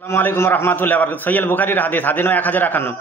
আসসালামু আলাইকুম রহমতুল্লাহ বরকাতুহু। সহিহ বুখারীর হাদিস 1051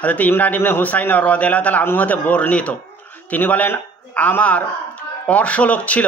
হযরত ইমরান ইবনে হুসাইন রাদিয়াল্লাহু তাআলা আনহু হতে বর্ণিত। তিনি বলেন, আমার অর্শলোক ছিল,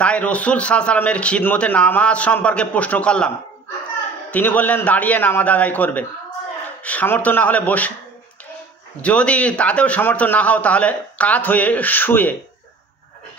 তাই রসুল সাল্লাল্লাহু আলাইহি ওয়াসাল্লামের খিদমতে নামাজ সম্পর্কে প্রশ্ন করলাম। তিনি বললেন, দাঁড়িয়ে নামাজ আদায় করবে, সামর্থ্য না হলে বসে, যদি তাতেও সামর্থ্য না হও তাহলে কাত হয়ে শুয়ে।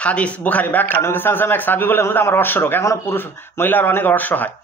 হাদিস বুখারী। ব্যাখ্যা, নবী সাল্লাল্লাহু আলাইহি ওয়াসাল্লাম এক সাহাবী বলেন, হুজুর আমার অর্শরোগ। এখনও পুরুষ মহিলার অনেক অর্শ হয়,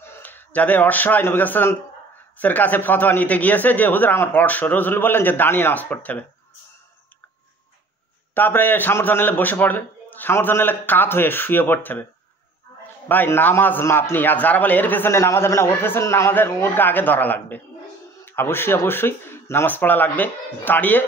যাদের অর্শ হয় নবী সাল্লাল্লাহু আলাইহি ওয়াসাল্লামের কাছে ফতোয়া নিতে গিয়েছে যে হুজুর আমার অর্শ। রসুল বললেন যে দাঁড়িয়ে নামাজ পড়তে হবে, তারপরে সামর্থ্য নিলে বসে পড়বে, সামর্থ্য নিলে কাত হয়ে শুয়ে পড়তে হবে। ভাই নামাজ মাপনি। আর যারা বলে এর পেছনে নামাজ হবে না, ওর পেছনে নামাজের ওরকে আগে ধরা লাগবে। অবশ্যই নামাজ পড়া লাগবে দাঁড়িয়ে,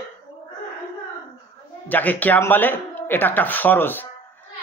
যাকে কিয়াম বলে। এটা একটা ফরজ,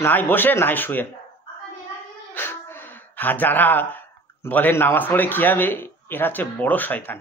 নাই বসে নাই শুয়ে। আর যারা বলেন নামাজ পড়ে কী হবে, এরা হচ্ছে বড় শয়তান।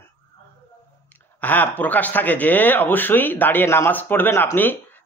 হ্যাঁ, প্রকাশ থাকে যে অবশ্যই দাঁড়িয়ে নামাজ পড়বেন আপনি,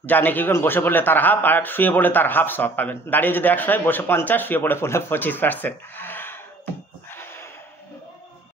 যা নাকি বসে পড়লে তার হাফ, আর শুয়ে পড়লে তার হাফ সওয়াব পাবেন। দাঁড়িয়ে যদি 100 হয়, বসে 50, শুয়ে পড়ে 25%।